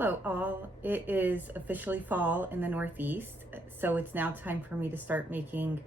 Hello all, it is officially fall in the Northeast, so it's now time for me to start making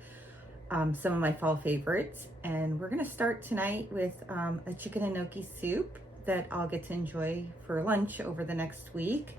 some of my fall favorites. And we're gonna start tonight with a chicken and gnocchi soup that I'll get to enjoy for lunch over the next week.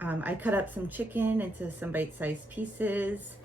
I cut up some chicken into some bite-sized pieces.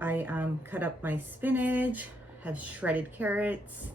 I cut up my spinach, have shredded carrots.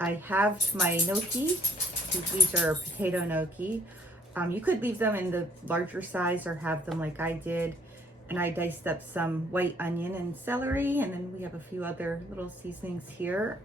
I have my gnocchi. These are potato gnocchi. You could leave them in the larger size or have them like I did. And I diced up some white onion and celery, and then we have a few other little seasonings here.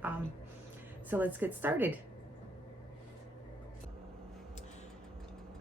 So let's get started.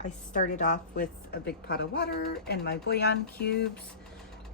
I started off with a big pot of water and my bouillon cubes.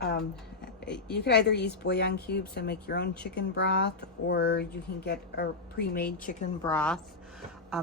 You could either use bouillon cubes and make your own chicken broth, or you can get a pre-made chicken broth.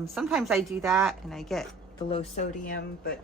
Sometimes I do that and I get the low sodium, but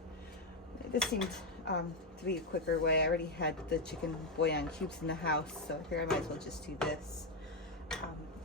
this seemed to be a quicker way. I already had the chicken bouillon cubes in the house, so here I might as well just do this.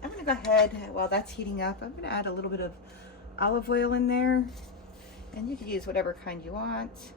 I'm gonna go ahead, while that's heating up, I'm gonna add a little bit of olive oil in there, and you can use whatever kind you want.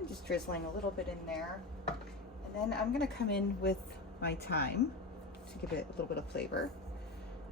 I'm just drizzling a little bit in there, and then I'm gonna come in with my thyme to give it a little bit of flavor,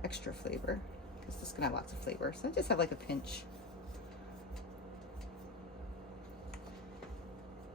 extra flavor, because this is gonna have lots of flavor. So I just have like a pinch.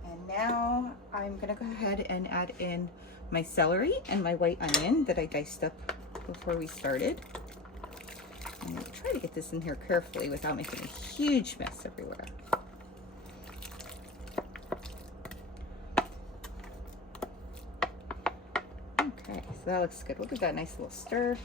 And now I'm gonna go ahead and add in my celery and my white onion that I diced up before we started. I'm gonna try to get this in here carefully without making a huge mess everywhere. Okay, so that looks good. We'll give that a nice little stir.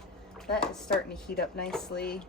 That is starting to heat up nicely.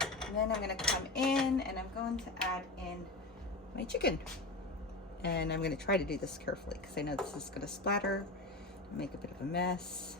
And then I'm gonna come in and I'm going to add in my chicken. And I'm gonna try to do this carefully because I know this is gonna splatter and make a bit of a mess.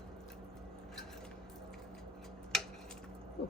Ooh,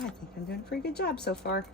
I think I'm doing a pretty good job so far.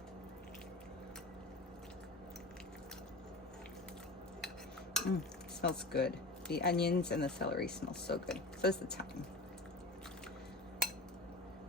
Smells good. The onions and the celery smell so good. So is the thyme.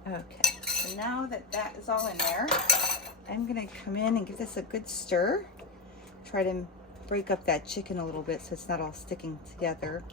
Okay, so now that that is all in there, I'm gonna come in and give this a good stir. Try to break up that chicken a little bit so it's not all sticking together.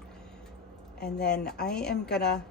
And then I am gonna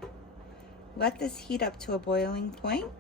let this heat up to a boiling point.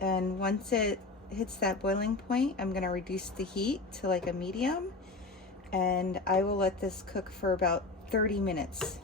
And once it hits that boiling point, I'm gonna reduce the heat to like a medium. And I will let this cook for about 30 minutes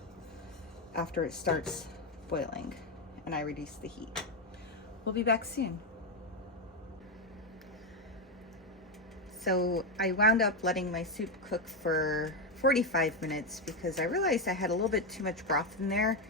after it starts boiling and I reduce the heat. We'll be back soon. So I wound up letting my soup cook for 45 minutes because I realized I had a little bit too much broth in there.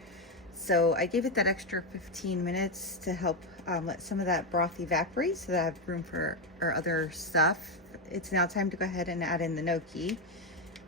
So I gave it that extra 15 minutes to help let some of that broth evaporate so that I have room for our other stuff. It's now time to go ahead and add in the gnocchi.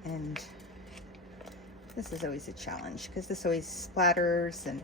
And this is always a challenge because this always splatters and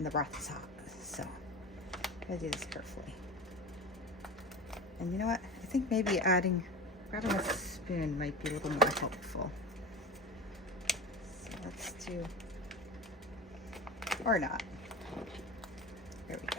the broth is hot. So I gotta do this carefully. And you know what? I think maybe grabbing a spoon might be a little more helpful. So let's do, or not. There we go.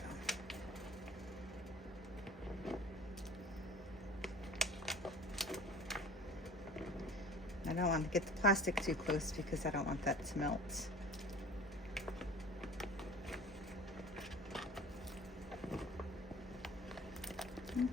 I don't want to get the plastic too close because I don't want that to melt.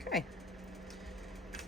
Okay.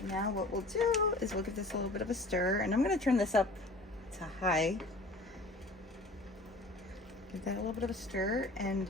Now what we'll do is we'll give this a little bit of a stir, and I'm going to turn this up to high. Give that a little bit of a stir, and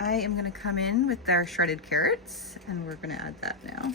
I am going to come in with our shredded carrots, and we're going to add that now.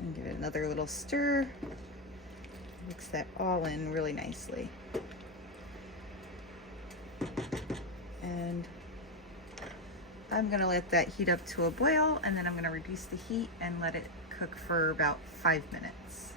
And give it another little stir. Mix that all in really nicely. And I'm gonna let that heat up to a boil, and then I'm gonna reduce the heat and let it cook for about 5 minutes.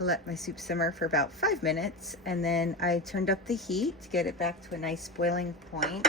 I let my soup simmer for about 5 minutes, and then I turned up the heat to get it back to a nice boiling point.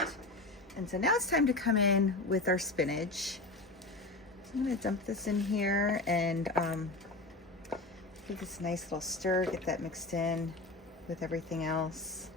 And so now it's time to come in with our spinach. I'm gonna dump this in here and give this a nice little stir, get that mixed in with everything else.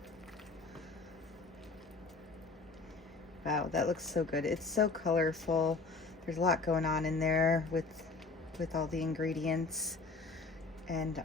Wow, that looks so good. It's so colorful. There's a lot going on in there with all the ingredients. And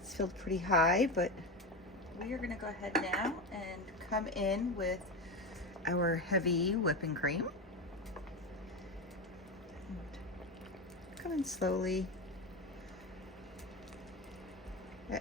it's filled pretty high, but we are gonna go ahead now and come in with our heavy whipping cream. Come in slowly.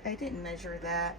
I didn't measure that.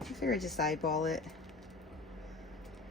I figure I'd just eyeball it.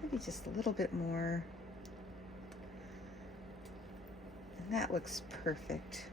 Maybe just a little bit more. And that looks perfect.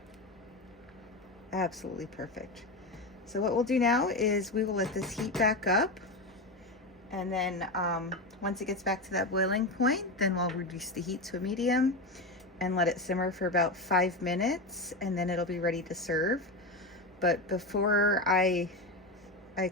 Absolutely perfect. So what we'll do now is we will let this heat back up. And then once it gets back to that boiling point, then we'll reduce the heat to a medium and let it simmer for about 5 minutes, and then it'll be ready to serve. But before I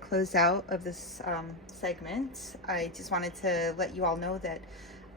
close out of this segment, I just wanted to let you all know that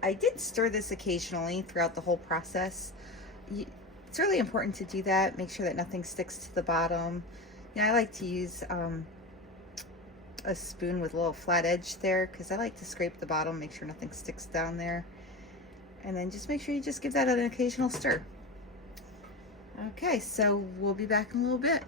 I did stir this occasionally throughout the whole process. It's really important to do that. Make sure that nothing sticks to the bottom. You know, I like to use a spoon with a little flat edge there because I like to scrape the bottom, make sure nothing sticks down there. And then just make sure you just give that an occasional stir. Okay, so we'll be back in a little bit.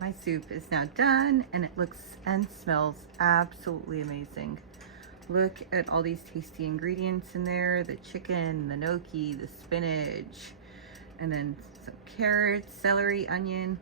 My soup is now done and it looks and smells absolutely amazing. Look at all these tasty ingredients in there, the chicken, the gnocchi, the spinach, and then some carrots, celery, onion.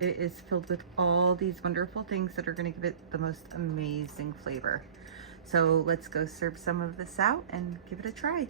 It is filled with all these wonderful things that are going to give it the most amazing flavor. So let's go serve some of this out and give it a try.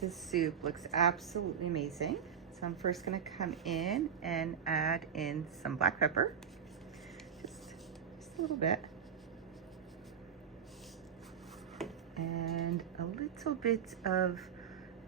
This soup looks absolutely amazing. So I'm first going to come in and add in some black pepper. Just a little bit. And a little bit of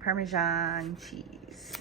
Parmesan cheese.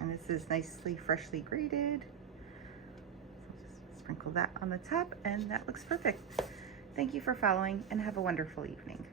And this is nicely freshly grated. So just sprinkle that on the top and that looks perfect. Thank you for following and have a wonderful evening.